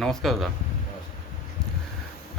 নমস্কার দাদা।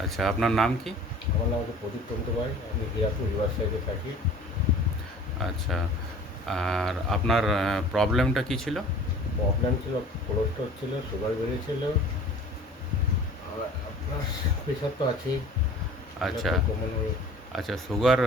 আচ্ছা, আপনার নাম কি? আমার নাম হচ্ছে প্রদীপ চন্দ্রবাই, আমি হিরাপুর রিভার সাইডে থাকি। আচ্ছা, আর আপনার প্রবলেমটা কি ছিল? প্রবলেম ছিল, কোলেস্ট্রল ছিল, সুগার বেড়েছিল, আর আপনার প্রেশার তো আছেই, এগুলো আচ্ছা, তো কমানো। আচ্ছা, সুগার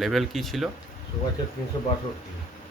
লেভেল কি ছিল? সুগার ছিল 362,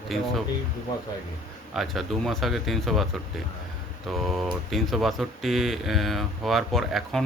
300। মোটামুটি 2 মাস হয়নি। আচ্ছা, 2 মাস আগে 362। হ্যাঁ, তো 362 হওয়ার পর এখন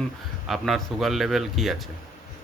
আপনার সুগার লেভেল কি আছে?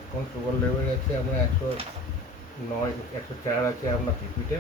এখন সুগার লেভেল আছে আমরা 109, 104 আছে আপনার পিপিতে,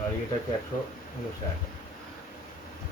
আর এটা হচ্ছে 159।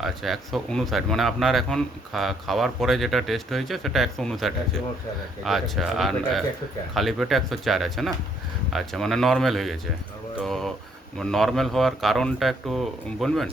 আচ্ছা, 159, মানে আপনার এখন খাওয়ার পরে যেটা টেস্ট হয়েছে সেটা 159 এটা আছে। 159 আছে, যেটা আচ্ছা, খালি আর পেটে আছে 104। খালি পেটে 104 আছে না? আচ্ছা, মানে নর্মাল হয়ে গেছে। আমার তো আছে। নর্মাল হওয়ার কারণটা একটু বলবেন?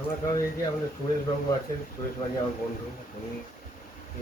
আমার কারণ এই যে আমাদের সুরেশবাবু আছেন, সুরেশ বাবু আমার বন্ধু, উনি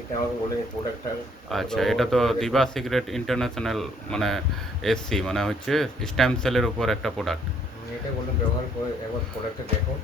এটা আমাকে বলে প্রোডাক্টটা আচ্ছা, এটা ব্যবহার তো করে দিবা দেখুন। সিগারেট ইন্টারন্যাশনাল, হ্যাঁ, মানে এসসি, মানে হচ্ছে স্ট্যাম্প সেলের উপর একটা প্রোডাক্ট। এটা বললেন ব্যবহার করে একবার প্রোডাক্টটা দেখুন।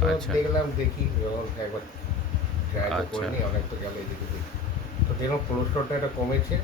তো আচ্ছা, দেখি যখন একবার ট্রাই তো আচ্ছা, করিনি, অনেক তো গেলে এদিকে দেখি। তো দেখলাম কোলেস্ট্রলটা একটা কমেছে।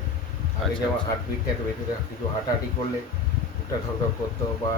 আগে আচ্ছা, যেমন আচ্ছা, হার্টবিটটা একটু বেশি, কিছু হাঁটাহাঁটি করলে বুকটা ধকধক করতো, বা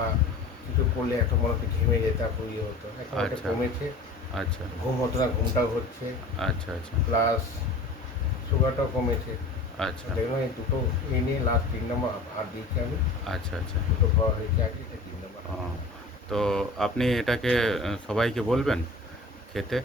কিছু করলে একটা মনে হচ্ছে ঘেমে যেতাম, ইয়ে হতো, এখন এটা আচ্ছা, কমেছে। আচ্ছা, ঘুম হতো না, ঘুমটাও হচ্ছে, আচ্ছা, আচ্ছা, প্লাস সুগারটাও কমেছে। আচ্ছা, দেখলাম এই দুটো এই নিয়ে লাস্ট 3 নম্বর হাত দিয়েছি আমি। আচ্ছা, আচ্ছা। দুটো খাওয়া হয়েছে আগে, এটা 3 নম্বর ও, হাত দিচ্ছি। তো আপনি এটাকে সবাইকে বলবেন খেতে?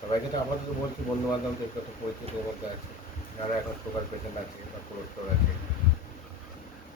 সবাইকে তো আপাতত বলছি, বন্ধু বান্ধবদেরকে তো পরিচিতির মধ্যে আছে, যারা এখন সুগার পেশেন্ট আছে বা কোলেস্ট্রল আছে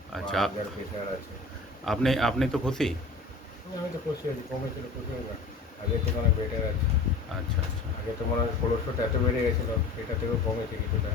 বা আচ্ছা, যার প্রেশার আছে। আপনি আপনি তো খুশি? আমি তো খুশি আছি, কমেছিল, খুশি হই না। আগে তো মানে বেটার আছে। আচ্ছা, আচ্ছা, আগে তো মানে কোলেস্ট্রলটা এত বেড়ে গেছিলো, সেটা থেকেও কমেছে কিছুটা।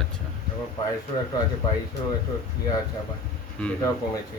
আচ্ছা, তারপর পায়েসও একটু আছে, পায়েসও একটু ইয়ে আছে আমার, হুম, হুম, সেটাও কমেছে।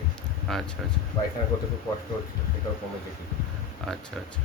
আচ্ছা, আচ্ছা, পায়খানা করতে খুব কষ্ট হচ্ছিল, সেটাও কমেছে কিছু। আচ্ছা, আচ্ছা।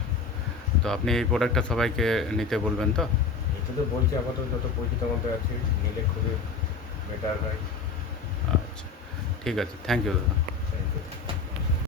তো আপনি এই প্রোডাক্টটা সবাইকে নিতে বলবেন তো? এটা তো বলছি আপাতত যত পরিচিত মধ্যে আছে, নিলে খুবই বেটার হয়। আচ্ছা, ঠিক আছে, থ্যাংক ইউ দাদা। Thank you.